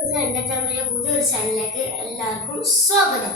എൻ്റെ ചാനലിലെ പുതിയൊരു ചാനലിലേക്ക് എല്ലാവർക്കും സ്വാഗതം.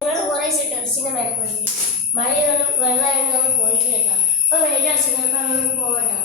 ഞങ്ങൾ കുറേ ടെറസിൻ്റെ മേലെ പോയി മഴ വെള്ളമായിരുന്നു നമ്മൾ പോയിട്ട് കേട്ടോ. അപ്പോൾ വെയിലടിച്ചപ്പോൾ നമ്മളൊന്ന് പോകട്ടോ.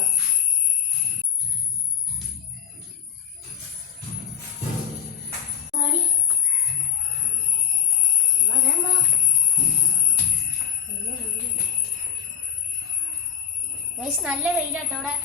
നല്ല വെയിലാട്ടോ അവിടെ.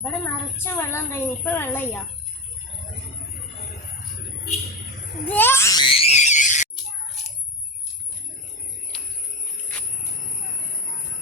ഇവിടെ നിറച്ച വെള്ളം ഉണ്ടായിരുന്നു, ഇപ്പൊ വെള്ളമില്ല.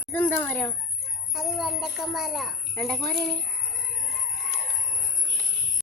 ഇതെന്താ മരം? അത് വെണ്ടക്കമരാണ്.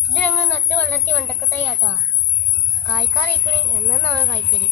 ഇത് ഞങ്ങൾ നട്ട് വെള്ളത്തിൽ വെണ്ടക്കത്തൈ കേട്ടോ. കായ്ക്കാറിക്കണേ എന്നാണ് കായ്ക്കരി.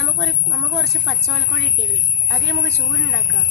നമുക്ക് കുറച്ച് പച്ചമുളകൊടി ഇട്ടില്ലേ, അതിൽ നമുക്ക് ചൂടുണ്ടാക്കാം.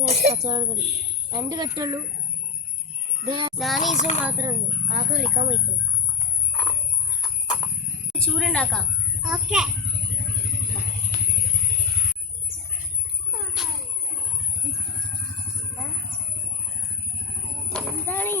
പച്ചമുളകൊടി 2 കെട്ടുള്ളൂ. ഇത് 4 ദിവസം മാത്രമേ ഉള്ളൂ. ആൾക്ക് വിളിക്കാൻ പോയിക്കണേ. ചൂടുണ്ടാക്കാം. ഓക്കെ. എന്താണ്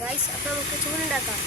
ഗൈസ്, അപ്പോൾ നമുക്ക് ചൂടുണ്ടാക്കാം.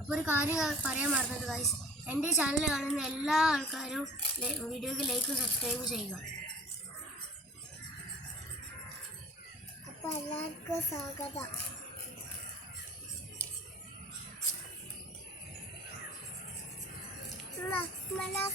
അപ്പോൾ ഒരു കാര്യം പറയാൻ മറന്നത് ഗൈസ്, എൻ്റെ ചാനൽ കാണുന്ന എല്ലാ ആൾക്കാരും വീഡിയോക്ക് ലൈക്കും സബ്സ്ക്രൈബ് ചെയ്യുക. അപ്പോൾ എല്ലാവർക്കും സ്വാഗതം.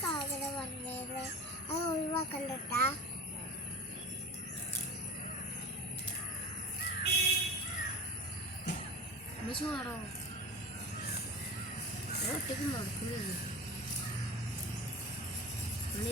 സ്വാഗതം പറഞ്ഞത് അത് ഒഴിവാക്കണ്ടട്ടാ. ചോറോ ഒറ്റയ്ക്ക് നടക്കുന്നില്ല.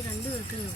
2 കേൾക്കുകയോ?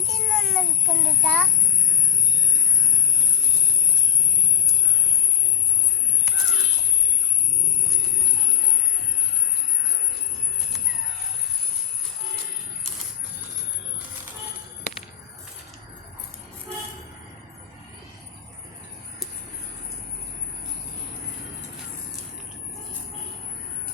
ഇതിനൊന്നും എടുക്കണ്ടട്ടാ.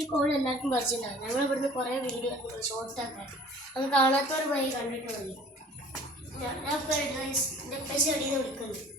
ഈ കോൾ എല്ലാവർക്കും പരിചയമുണ്ടാകും. ഞങ്ങൾ ഇവിടുന്ന് കുറേ വീഡിയോ ഷോർട്സ് ആക്കാൻ, അത് കാണാത്തവർ പോയി കണ്ടിട്ട് മതി. ഞാൻ ഇപ്പോൾ എൻ്റെ പൈസ അടിയിൽ നിന്ന് വിളിക്കുന്നു.